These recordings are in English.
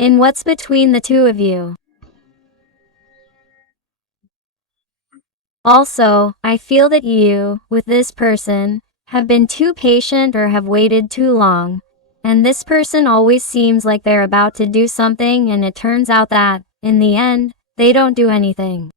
in what's between the two of you. Also, I feel that you, with this person, have been too patient or have waited too long. And this person always seems like they're about to do something, and it turns out that, in the end, they don't do anything.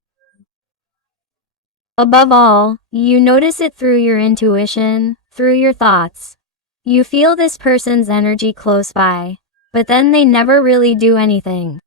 Above all, you notice it through your intuition, through your thoughts. You feel this person's energy close by, but then they never really do anything.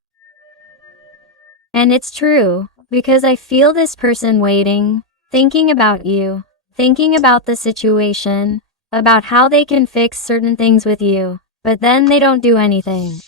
And it's true, because I feel this person waiting, thinking about you, thinking about the situation, about how they can fix certain things with you, but then they don't do anything.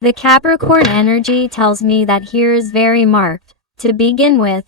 The Capricorn energy tells me that here is very marked. To begin with,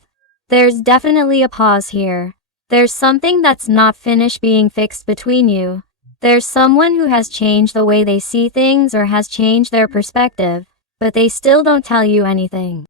there's definitely a pause here. There's something that's not finished being fixed between you. There's someone who has changed the way they see things or has changed their perspective, but they still don't tell you anything.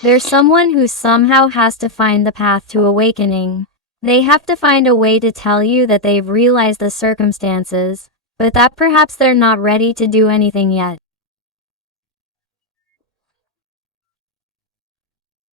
There's someone who somehow has to find the path to awakening. They have to find a way to tell you that they've realized the circumstances, but that perhaps they're not ready to do anything yet.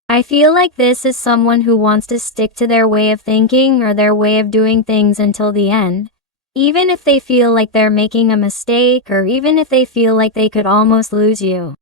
I feel like this is someone who wants to stick to their way of thinking or their way of doing things until the end, even if they feel like they're making a mistake or even if they feel like they could almost lose you.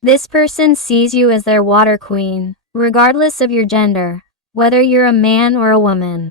This person sees you as their water queen, regardless of your gender, whether you're a man or a woman.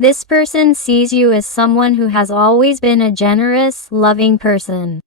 This person sees you as someone who has always been a generous, loving person.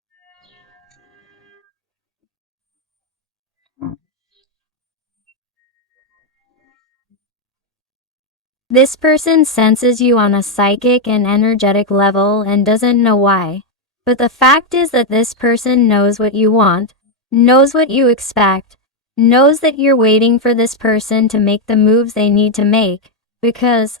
This person senses you on a psychic and energetic level and doesn't know why. But the fact is that this person knows what you want, knows what you expect, knows that you're waiting for this person to make the moves they need to make, because,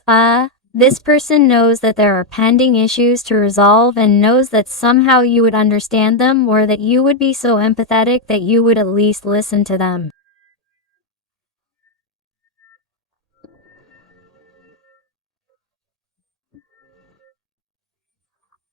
this person knows that there are pending issues to resolve and knows that somehow you would understand them or that you would be so empathetic that you would at least listen to them.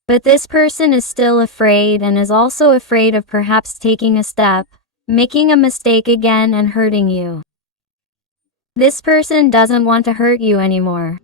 But this person is still afraid and is also afraid of perhaps taking a step, making a mistake again and hurting you. This person doesn't want to hurt you anymore.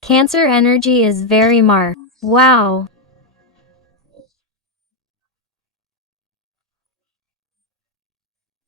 Cancer energy is very marked. Wow.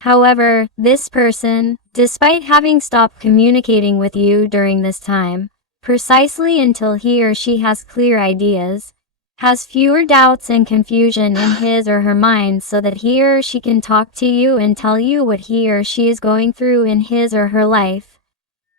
However, this person, despite having stopped communicating with you during this time, precisely until he or she has clear ideas, has fewer doubts and confusion in his or her mind so that he or she can talk to you and tell you what he or she is going through in his or her life,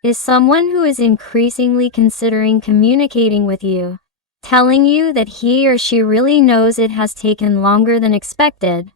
is someone who is increasingly considering communicating with you, telling you that he or she really knows it has taken longer than expected,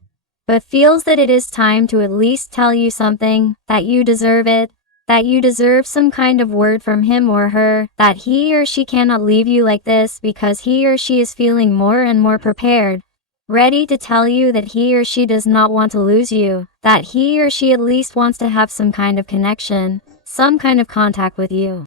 but feels that it is time to at least tell you something, that you deserve it, that you deserve some kind of word from him or her, that he or she cannot leave you like this because he or she is feeling more and more prepared, ready to tell you that he or she does not want to lose you, that he or she at least wants to have some kind of connection, some kind of contact with you.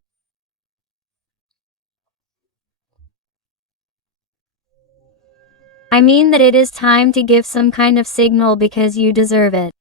I mean that it is time to give some kind of signal because you deserve it.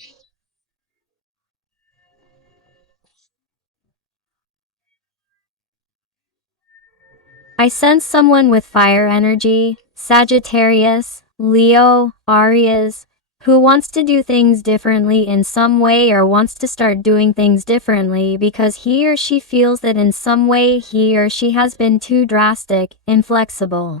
I sense someone with fire energy, Sagittarius, Leo, Aries, who wants to do things differently in some way or wants to start doing things differently because he or she feels that in some way he or she has been too drastic, inflexible.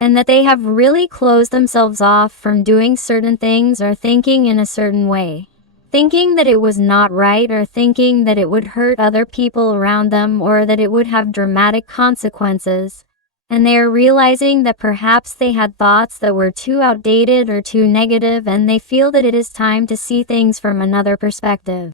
And that they have really closed themselves off from doing certain things or thinking in a certain way. thinking that it was not right or thinking that it would hurt other people around them or that it would have dramatic consequences. And they are realizing that perhaps they had thoughts that were too outdated or too negative, and they feel that it is time to see things from another perspective.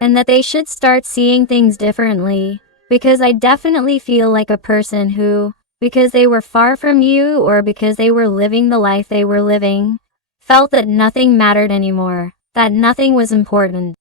And that they should start seeing things differently, because I definitely feel like a person who, because they were far from you or because they were living the life they were living, felt that nothing mattered anymore, that nothing was important.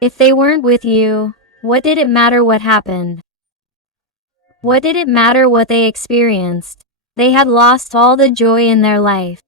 If they weren't with you, what did it matter what happened? What did it matter what they experienced? They had lost all the joy in their life.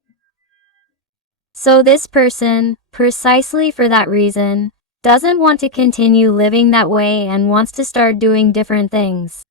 So this person, precisely for that reason, doesn't want to continue living that way and wants to start doing different things.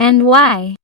And why?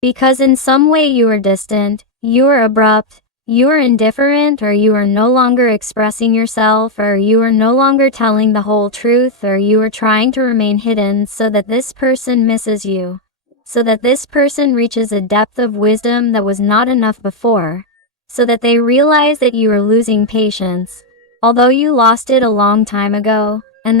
Because in some way you are distant, you are abrupt, you are indifferent, or you are no longer expressing yourself, or you are no longer telling the whole truth, or you are trying to remain hidden so that this person misses you, so that this person reaches a depth of wisdom that was not enough before, so that they realize that you are losing patience, although you lost it a long time ago, and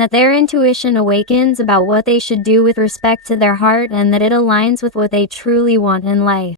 that their intuition awakens about what they should do with respect to their heart and that it aligns with what they truly want in life.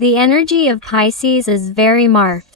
The energy of Pisces is very marked.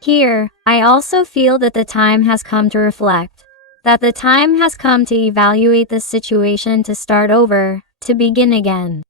Here, I also feel that the time has come to reflect, that the time has come to evaluate the situation, to start over, to begin again.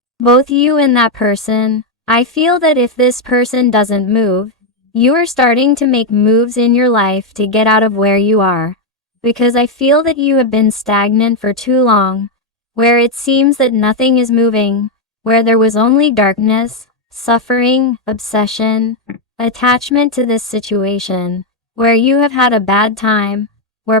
Both you and that person, I feel that if this person doesn't move, you are starting to make moves in your life to get out of where you are. Because I feel that you have been stagnant for too long, where it seems that nothing is moving, where there was only darkness, suffering, obsession, attachment to this situation, where you have had a bad time, where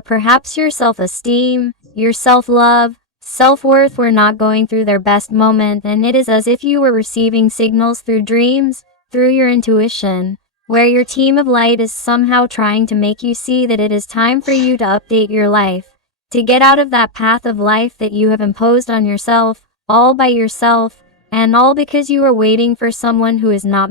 perhaps your self-esteem, your self-love, self-worth were not going through their best moment, and it is as if you were receiving signals through dreams, through your intuition, where your team of light is somehow trying to make you see that it is time for you to update your life, to get out of that path of life that you have imposed on yourself, all by yourself, and all because you are waiting for someone who is not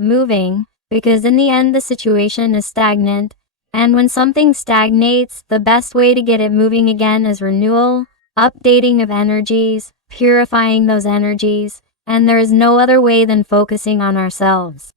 moving, because in the end the situation is stagnant, and when something stagnates, the best way to get it moving again is renewal, updating of energies, purifying those energies, and there is no other way than focusing on ourselves.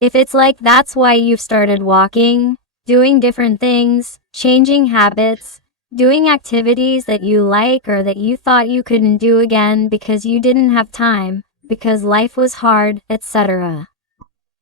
If it's like that's why you've started walking, doing different things, changing habits, doing activities that you like or that you thought you couldn't do again because you didn't have time, because life was hard, etc.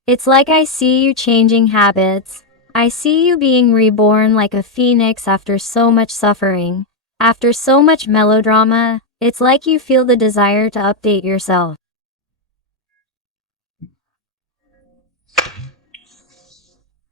It's like I see you changing habits. I see you being reborn like a phoenix after so much suffering, after so much melodrama. It's like you feel the desire to update yourself.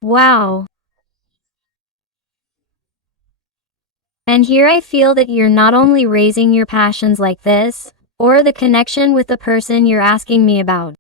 Wow. And here I feel that you're not only raising your passions like this, or the connection with the person you're asking me about.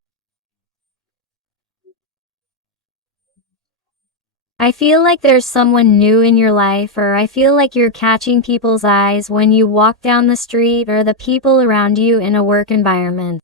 I feel like there's someone new in your life, or I feel like you're catching people's eyes when you walk down the street or the people around you in a work environment.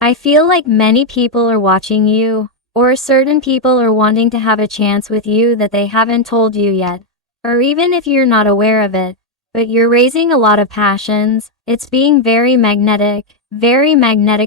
I feel like many people are watching you, or certain people are wanting to have a chance with you that they haven't told you yet, or even if you're not aware of it, but you're raising a lot of passions. It's being very magnetic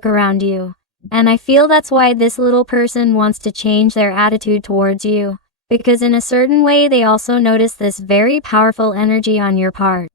around you. And I feel that's why this little person wants to change their attitude towards you, because in a certain way they also notice this very powerful energy on your part.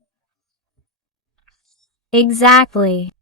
Exactly.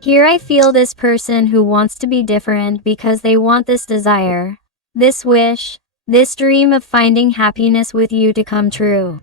Here I feel this person who wants to be different because they want this desire, this wish, this dream of finding happiness with you to come true.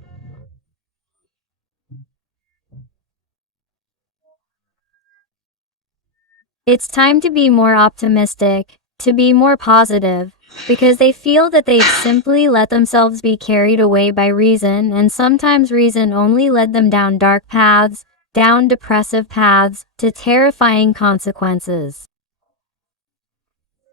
It's time to be more optimistic, to be more positive, because they feel that they've simply let themselves be carried away by reason, and sometimes reason only led them down dark paths, down depressive paths, to terrifying consequences.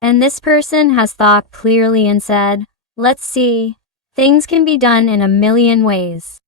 And this person has thought clearly and said, let's see, things can be done in a million ways.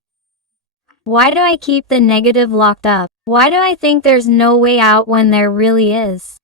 Why do I keep the negative locked up? Why do I think there's no way out when there really is?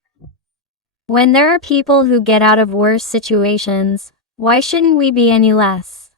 When there are people who get out of worse situations, why shouldn't we be any less?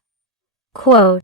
Quote.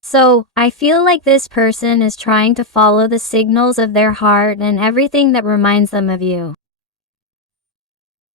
So, I feel like this person is trying to follow the signals of their heart and everything that reminds them of you.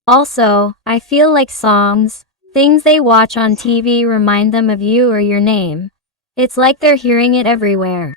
Also, I feel like songs, things they watch on TV remind them of you or your name. It's like they're hearing it everywhere.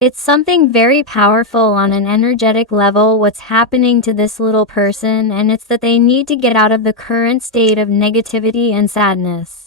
It's something very powerful on an energetic level what's happening to this little person, and it's that they need to get out of the current state of negativity and sadness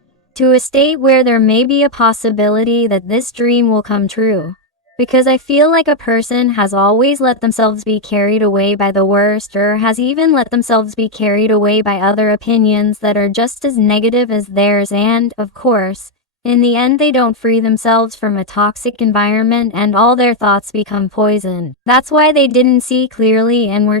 to a state where there may be a possibility that this dream will come true. Because I feel like a person has always let themselves be carried away by the worst, or has even let themselves be carried away by other opinions that are just as negative as theirs, and, of course, in the end they don't free themselves from a toxic environment and all their thoughts become poison. That's why they didn't see clearly and were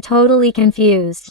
totally confused.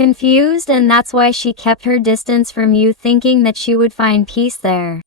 And that's why she kept her distance from you, thinking that she would find peace there.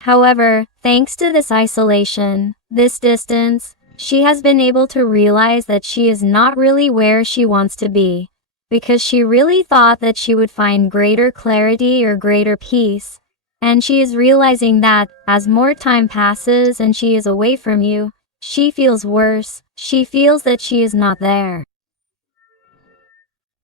However, thanks to this isolation, this distance, she has been able to realize that she is not really where she wants to be, because she really thought that she would find greater clarity or greater peace, and she is realizing that, as more time passes and she is away from you, she feels worse. She feels that she is not there.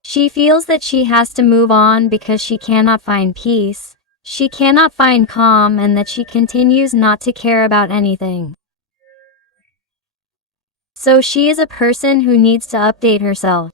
She feels that she has to move on because she cannot find peace, she cannot find calm, and that she continues not to care about anything. So she is a person who needs to update herself.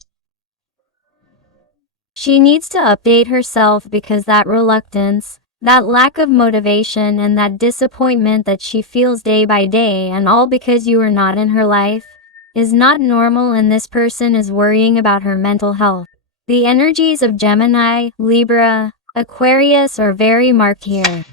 She needs to update herself because that reluctance, that lack of motivation, and that disappointment that she feels day by day, and all because you are not in her life, is not normal, and this person is worrying about her mental health. The energies of Gemini, Libra, Aquarius are very marked here.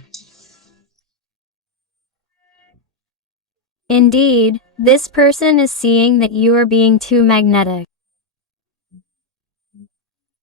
Indeed, this person is seeing that you are being too magnetic.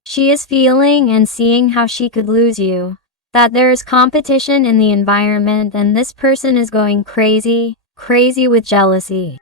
She is feeling and seeing how she could lose you, that there is competition in the environment, and this person is going crazy with jealousy.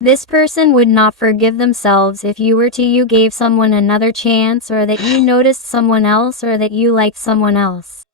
This person would not forgive themselves if you gave someone another chance, or that you noticed someone else, or that you liked someone else.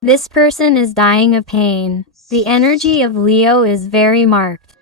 This person is dying of pain. The energy of Leo is very marked.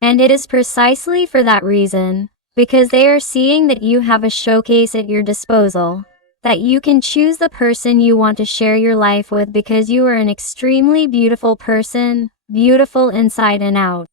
And it is precisely for that reason, because they are seeing that you have a showcase at your disposal, that you can choose the person you want to share your life with, because you are an extremely beautiful person, beautiful inside and out.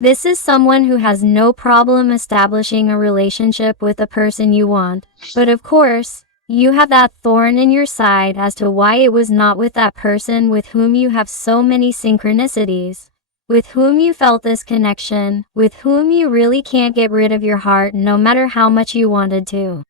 This is someone who has no problem establishing a relationship with the person you want, but of course, you have that thorn in your side as to why it was not with that person with whom you have so many synchronicities, with whom you felt this connection, with whom you really can't get rid of your heart no matter how much you wanted to.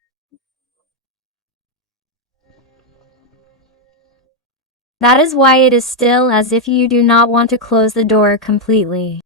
That is why it is still as if you do not want to close the door completely.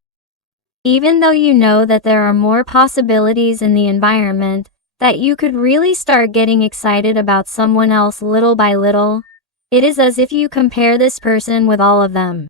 Even though you know that there are more possibilities in the environment, that you could really start getting excited about someone else little by little. It is as if you compare this person with all of them.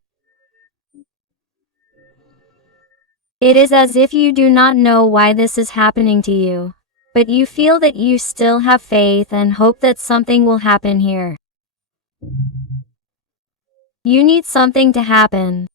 It is as if you do not know why this is happening to you, but you feel that you still have faith and hope that something will happen here. You need something to happen.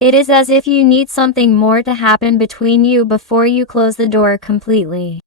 It is as if you need something more to happen between you before you close the door completely.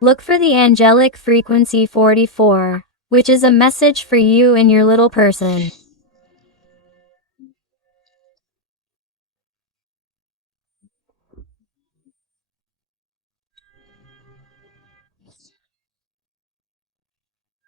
Look for the angelic frequency 44, which is a message for you and your little person.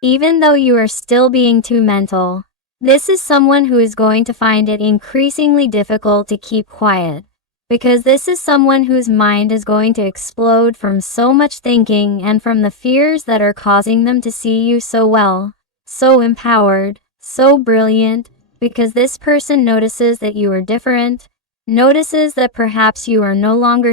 Even though you are still being too mental, this is someone who is going to find it increasingly difficult to keep quiet, because this is someone whose mind is going to explode from so much thinking and from the fears that are causing them to see you so well, so empowered, so brilliant, because this person notices that you are different, notices that perhaps you are no longer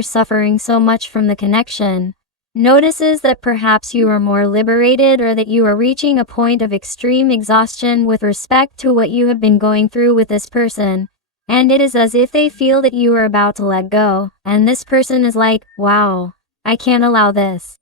suffering so much from the connection, notices that perhaps you are more liberated or that you are reaching a point of extreme exhaustion with respect to what you have been going through with this person, and it is as if they feel that you are about to let go, and this person is like, wow, I can't allow this.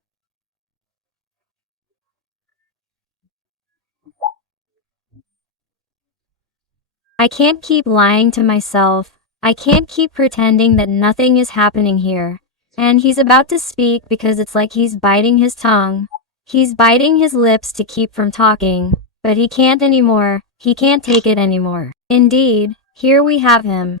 I can't keep lying to myself. I can't keep pretending that nothing is happening here. And he's about to speak because it's like he's biting his tongue. He's biting his lips to keep from talking, but he can't anymore. He can't take it anymore. Indeed, here we have him.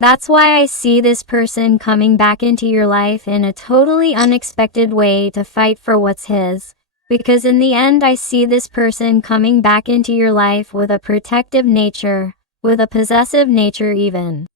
That's why I see this person coming back into your life in a totally unexpected way to fight for what's his. Because in the end I see this person coming back into your life with a protective nature, with a possessive nature even.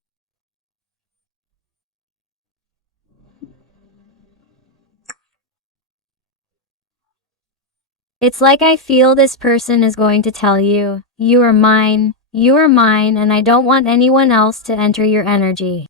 It's like I feel this person is going to tell you, you are mine, and I don't want anyone else to enter your energy.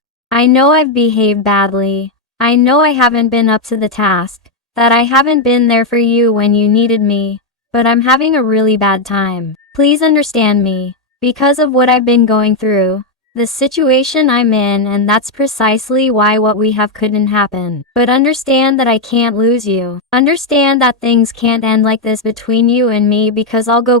I know I've behaved badly. I know I haven't been up to the task, that I haven't been there for you when you needed me, but I'm having a really bad time. Please understand me, because of what I've been going through, the situation I'm in, and that's precisely why what we have couldn't happen. But understand that I can't lose you. Understand that things can't end like this between you and me because I'll go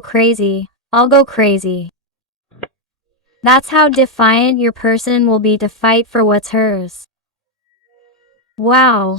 crazy. I'll go crazy. That's how defiant your person will be to fight for what's hers. Wow.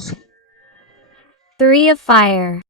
3 of Fire.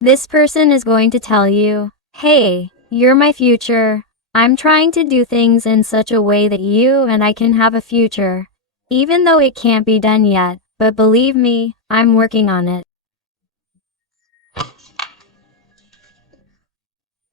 This person is going to tell you, hey, you're my future. I'm trying to do things in such a way that you and I can have a future. Even though it can't be done yet, but believe me, I'm working on it.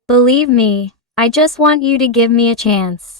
Believe me, I just want you to give me a chance.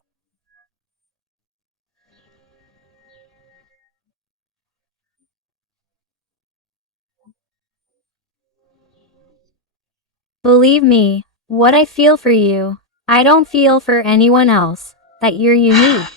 Believe me, what I feel for you, I don't feel for anyone else, that you're unique,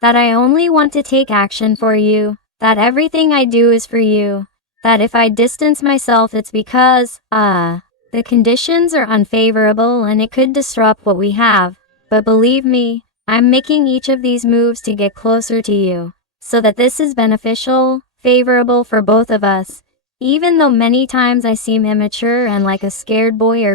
that I only want to take action for you, that everything I do is for you, that if I distance myself it's because, the conditions are unfavorable and it could disrupt what we have, but believe me, I'm making each of these moves to get closer to you, so that this is beneficial, favorable for both of us. Even though many times I seem immature and like a scared boy or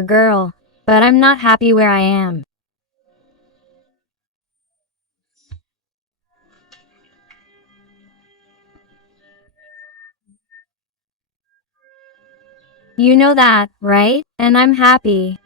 girl, but I'm not happy where I am. You know that, right? And I'm happy.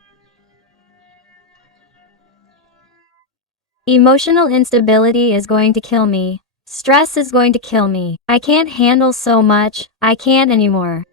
Emotional instability is going to kill me. Stress is going to kill me. I can't handle so much. I can't anymore.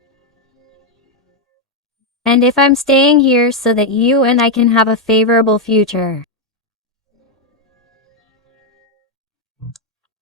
And if I'm staying here so that you and I can have a favorable future.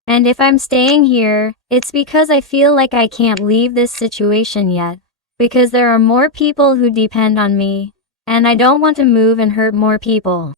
And if I'm staying here, it's because I feel like I can't leave this situation yet. because there are more people who depend on me, and I don't want to move and hurt more people.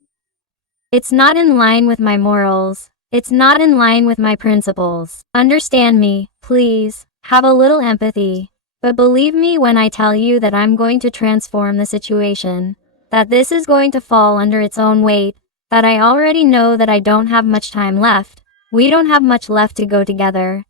It's not in line with my morals. It's not in line with my principles. Understand me, please. Have a little empathy. But believe me when I tell you that I'm going to transform the situation, that this is going to fall under its own weight, that I already know that I don't have much time left. We don't have much left to go together,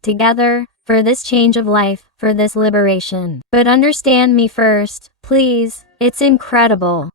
for this change of life, for this liberation. But understand me first, please. It's incredible.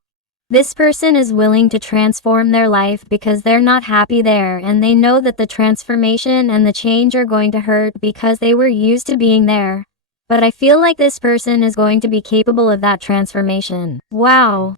This person is willing to transform their life because they're not happy there, and they know that the transformation and the change are going to hurt because they were used to being there. But I feel like this person is going to be capable of that transformation. Wow.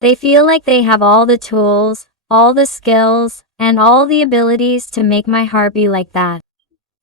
They feel like they have all the tools, all the skills, and all the abilities to make my heart be like that.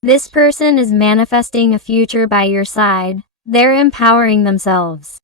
This person is manifesting a future by your side. They're empowering themselves.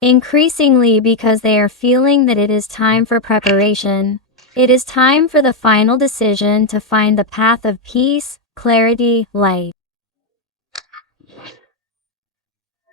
Increasingly because they are feeling that it is time for preparation. It is time for the final decision to find the path of peace, clarity, light.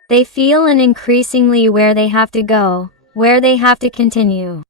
They feel and increasingly where they have to go, where they have to continue.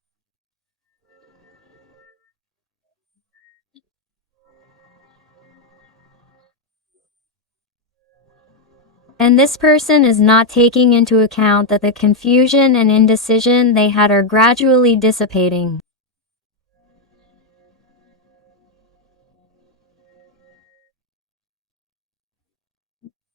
And this person is not taking into account that the confusion and indecision they had are gradually dissipating.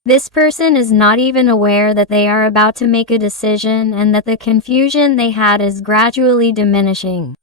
This person is not even aware that they are about to make a decision and that the confusion they had is gradually diminishing.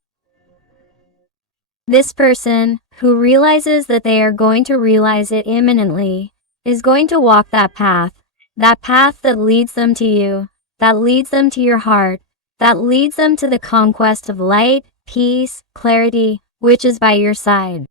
This person, who realizes that they are going to realize it imminently, is going to walk that path that leads them to you, that leads them to your heart, that leads them to the conquest of light, peace, clarity, which is by your side.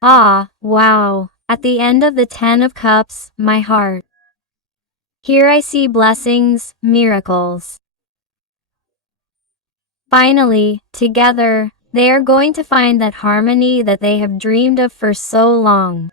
Ah, wow. At the end of the 10 of Cups, my heart. Here I see blessings, miracles. Finally, together, they are going to find that harmony that they have dreamed of for so long.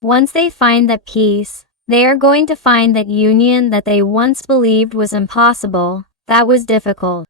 Once they find that peace, they are going to find that union that they once believed was impossible, that was difficult.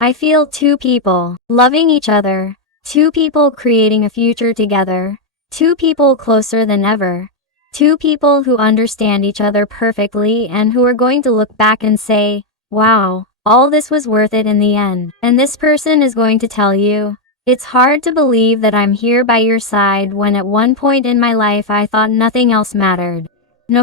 I feel two people loving each other, two people creating a future together, two people closer than ever, two people who understand each other perfectly and who are going to look back and say, wow, all this was worth it in the end. And this person is going to tell you, it's hard to believe that I'm here by your side when at one point in my life I thought nothing else mattered. No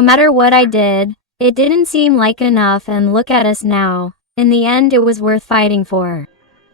matter what I did, it didn't seem like enough, and look at us now. In the end it was worth fighting for.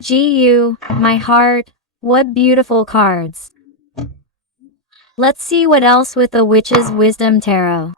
GU, my heart, what beautiful cards. Let's see what else with the Witch's Wisdom Tarot.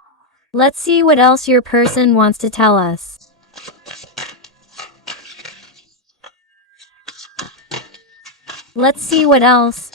Let's see what else your person wants to tell us. Let's see what else.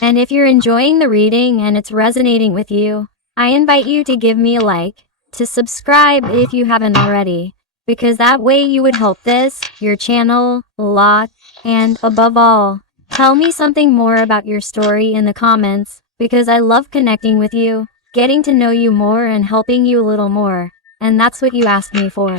And if you're enjoying the reading and it's resonating with you, I invite you to give me a like, to subscribe if you haven't already, because that way you would help this, your channel, a lot, and above all, tell me something more about your story in the comments, because I love connecting with you, getting to know you more and helping you a little more, and that's what you asked me for.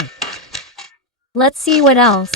Let's see what else.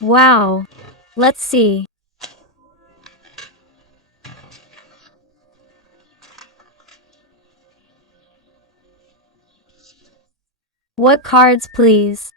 Wow. Let's see. What cards, please?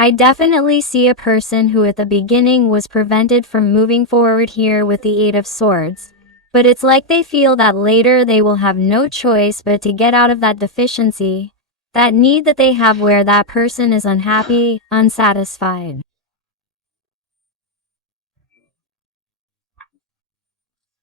I definitely see a person who at the beginning was prevented from moving forward here with the Eight of Swords. But it's like they feel that later they will have no choice but to get out of that deficiency, that need that they have where that person is unhappy, unsatisfied.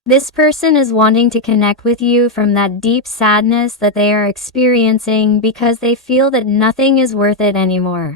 This person is wanting to connect with you from that deep sadness that they are experiencing because they feel that nothing is worth it anymore.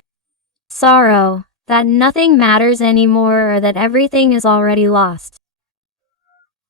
Sorrow. that nothing matters anymore or that everything is already lost.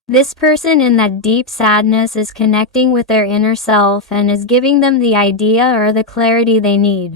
This person in that deep sadness is connecting with their inner self and is giving them the idea or the clarity they need.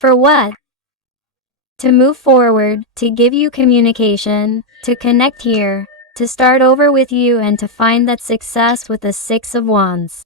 For what? To move forward, to give you communication, to connect here, to start over with you and to find that success with the Six of Wands.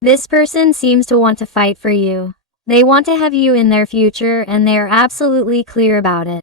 This person seems to want to fight for you. They want to have you in their future and they are absolutely clear about it.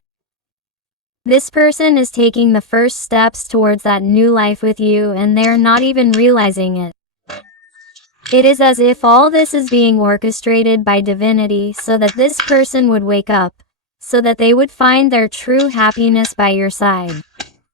This person is taking the first steps towards that new life with you and they are not even realizing it. It is as if all this is being orchestrated by divinity so that this person would wake up, so that they would find their true happiness by your side.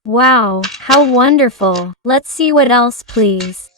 Wow, how wonderful. Let's see what else, please.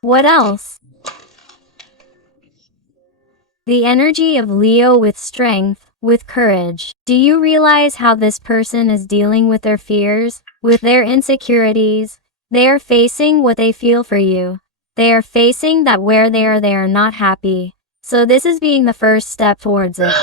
What else? The energy of Leo with strength, with courage. Do you realize how this person is dealing with their fears, with their insecurities? They are facing what they feel for you. They are facing that where they are not happy. So this is being the first step towards it.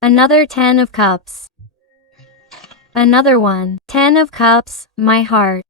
Another 10 of Cups. Another one. 10 of Cups, my heart.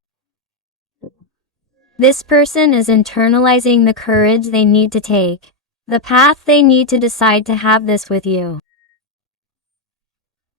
This person is internalizing the courage they need to take, the path they need to decide to have this with you.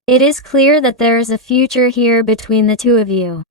It is clear that there is a future here between the two of you.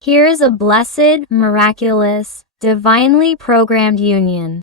Here is a blessed, miraculous, divinely programmed union.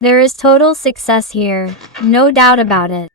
There is total success here, no doubt about it.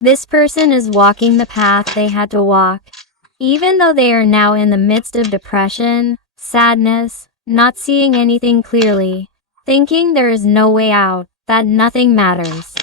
This person is walking the path they had to walk, even though they are now in the midst of depression, sadness, not seeing anything clearly, thinking there is no way out, that nothing matters.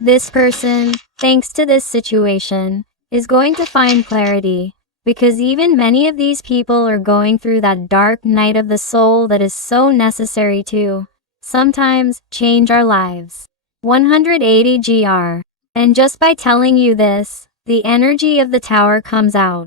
This person, thanks to this situation, is going to find clarity, because even many of these people are going through that dark night of the soul that is so necessary to, sometimes, change our lives. 180 GR. And just by telling you this, the energy of the Tower comes out.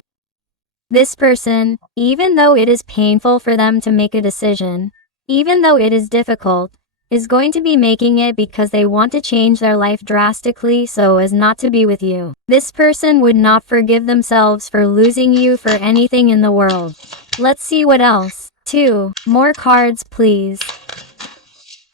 This person, even though it is painful for them to make a decision, even though it is difficult, is going to be making it because they want to change their life drastically so as not to be with you. This person would not forgive themselves for losing you for anything in the world. Let's see what else. 2 more cards, please.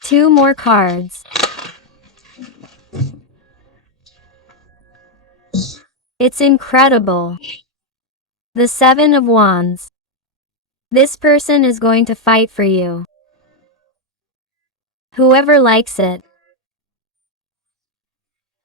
2 more cards. It's incredible. The 7 of Wands. This person is going to fight for you. Whoever likes it.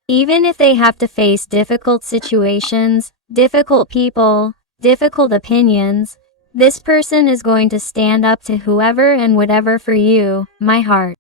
Even if they have to face difficult situations, difficult people, difficult opinions, this person is going to stand up to whoever and whatever for you, my heart.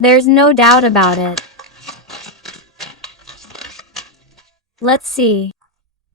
There's no doubt about it. Let's see.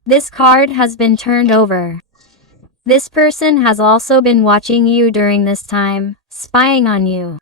This card has been turned over. This person has also been watching you during this time, spying on you.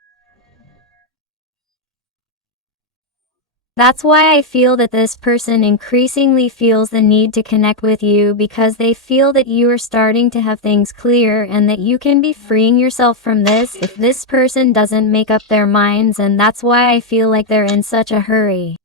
That's why I feel that this person increasingly feels the need to connect with you because they feel that you are starting to have things clear and that you can be freeing yourself from this if this person doesn't make up their minds, and that's why I feel like they're in such a hurry.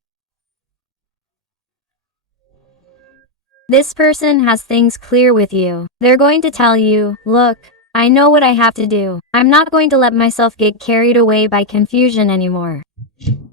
This person has things clear with you. They're going to tell you, look, I know what I have to do. I'm not going to let myself get carried away by confusion anymore.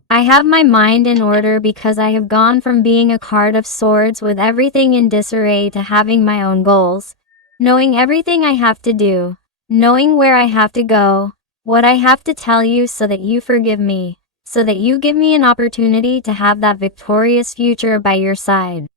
I have my mind in order because I have gone from being a card of swords with everything in disarray to having my own goals, knowing everything I have to do, knowing where I have to go, what I have to tell you so that you forgive me, so that you give me an opportunity to have that victorious future by your side.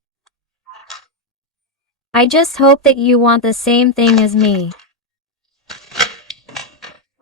I just hope that you want the same thing as me.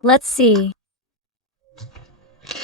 Let's see.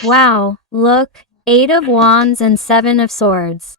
Wow, look, 8 of Wands and 7 of Swords.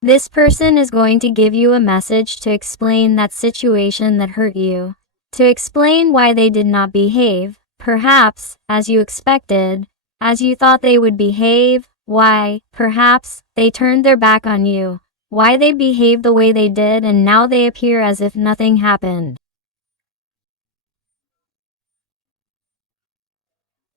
This person is going to give you a message to explain that situation that hurt you, to explain why they did not behave, perhaps, as you expected, as you thought they would behave, why, perhaps, they turned their back on you, why they behaved the way they did and now they appear as if nothing happened.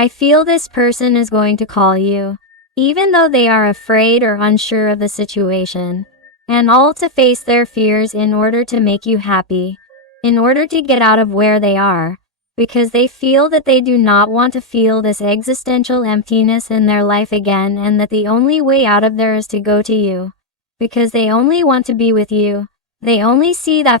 I feel this person is going to call you, even though they are afraid or unsure of the situation, and all to face their fears in order to make you happy, in order to get out of where they are, because they feel that they do not want to feel this existential emptiness in their life again, and that the only way out of there is to go to you, because they only want to be with you. They only see that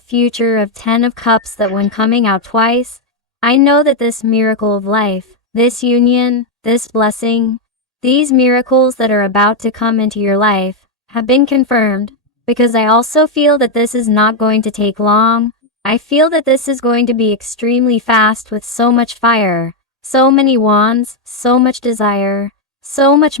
future of 10 of Cups that when coming out twice. I know that this miracle of life, this union, this blessing, these miracles that are about to come into your life, have been confirmed, because I also feel that this is not going to take long. I feel that this is going to be extremely fast with so much fire, so many wands, so much desire, so much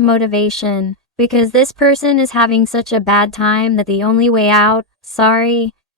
motivation, because this person is having such a bad time that the only way out,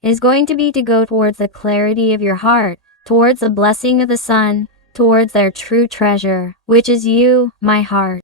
is going to be to go towards the clarity of your heart, towards the blessing of the sun, towards their true treasure, which is you, my heart.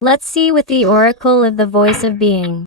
Let's see with the oracle of the voice of being.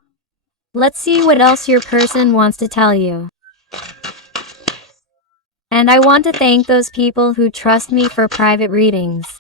Let's see what else your person wants to tell you. And I want to thank those people who trust me for private readings.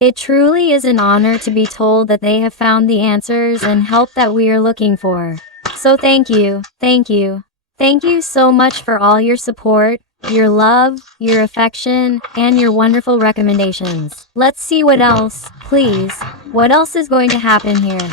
It truly is an honor to be told that they have found the answers and help that we are looking for. So thank you, thank you. Thank you so much for all your support, your love, your affection, and your wonderful recommendations. Let's see what else, please. What else is going to happen here?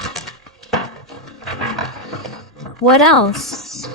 What else?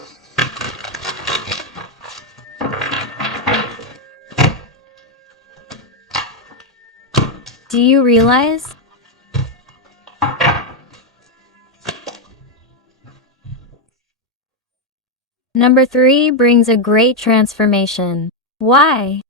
Do you realize? Number 3 brings a great transformation. Why?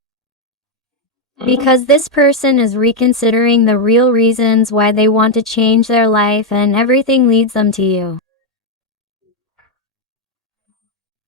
Because this person is reconsidering the real reasons why they want to change their life, and everything leads them to you.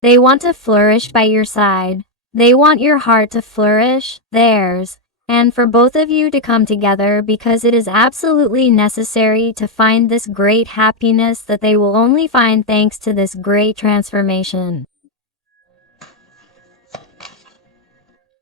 They want to flourish by your side. They want your heart to flourish, theirs, and for both of you to come together, because it is absolutely necessary to find this great happiness that they will only find thanks to this great transformation.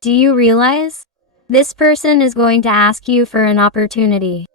Do you realize? This person is going to ask you for an opportunity.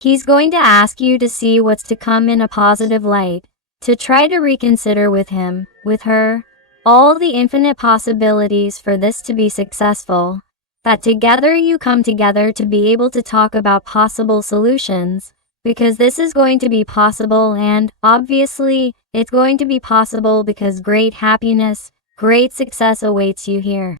He's going to ask you to see what's to come in a positive light, to try to reconsider with him, with her, all the infinite possibilities for this to be successful, that together you come together to be able to talk about possible solutions, because this is going to be possible, and obviously, it's going to be possible because great happiness, great success awaits you here.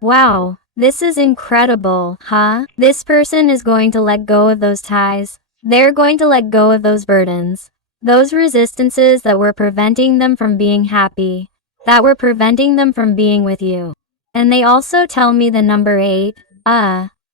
Wow, this is incredible, huh? This person is going to let go of those ties. They're going to let go of those burdens, those resistances that were preventing them from being happy, that were preventing them from being with you. And they also tell me the number 8,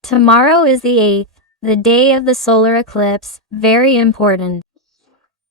tomorrow is the 8th, the day of the solar eclipse, very important.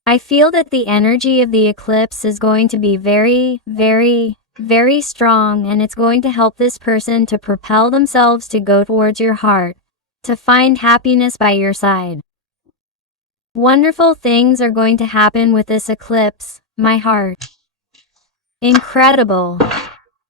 I feel that the energy of the eclipse is going to be very, very, very strong, and it's going to help this person to propel themselves to go towards your heart, to find happiness by your side. Wonderful things are going to happen with this eclipse, my heart. Incredible.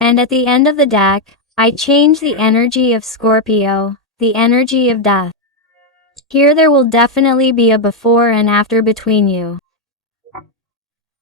And at the end of the deck, I change the energy of Scorpio, the energy of death. Here there will definitely be a before and after between you.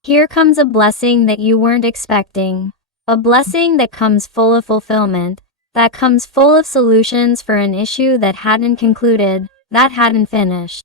Here comes a blessing that you weren't expecting, a blessing that comes full of fulfillment, that comes full of solutions for an issue that hadn't concluded, that hadn't finished.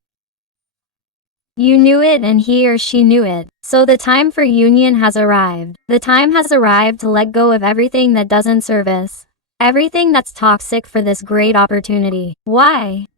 You knew it and he or she knew it, so the time for union has arrived. The time has arrived to let go of everything that doesn't serve us, everything that's toxic for this great opportunity. Why?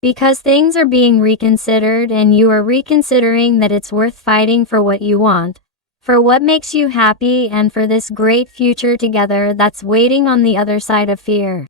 Because things are being reconsidered, and you are reconsidering that it's worth fighting for what you want, for what makes you happy, and for this great future together that's waiting on the other side of fear.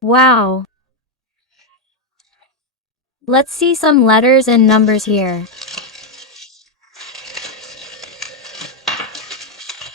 Wow. Let's see some letters and numbers here.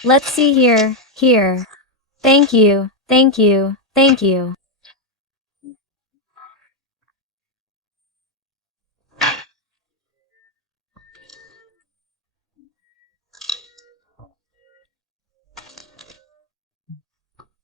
Let's see here, here. Thank you, thank you, thank you.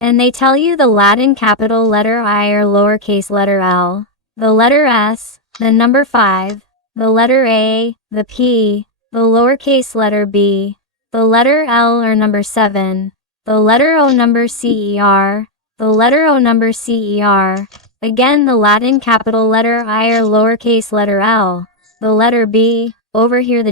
And they tell you the Latin capital letter I or lowercase letter L, the letter S, the number 5, the letter A, the P, the lowercase letter B, the letter L or number 7, the letter O number CER, the letter O number CER, again the Latin capital letter I or lowercase letter L, the letter B, over here the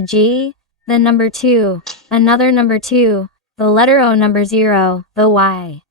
G, the number 2, another number 2, the letter O number 0, the Y,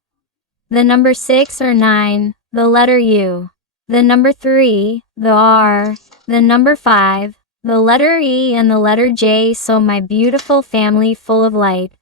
the number 6 or 9, the letter U, the number 3, the R, the number 5, the letter E and the letter J. So my beautiful family full of light,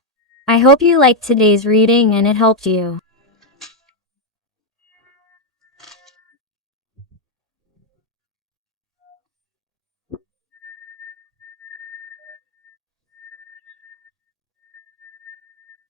I hope you liked today's reading and it helped you.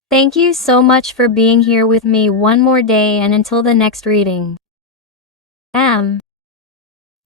Thank you so much for being here with me one more day and until the next reading.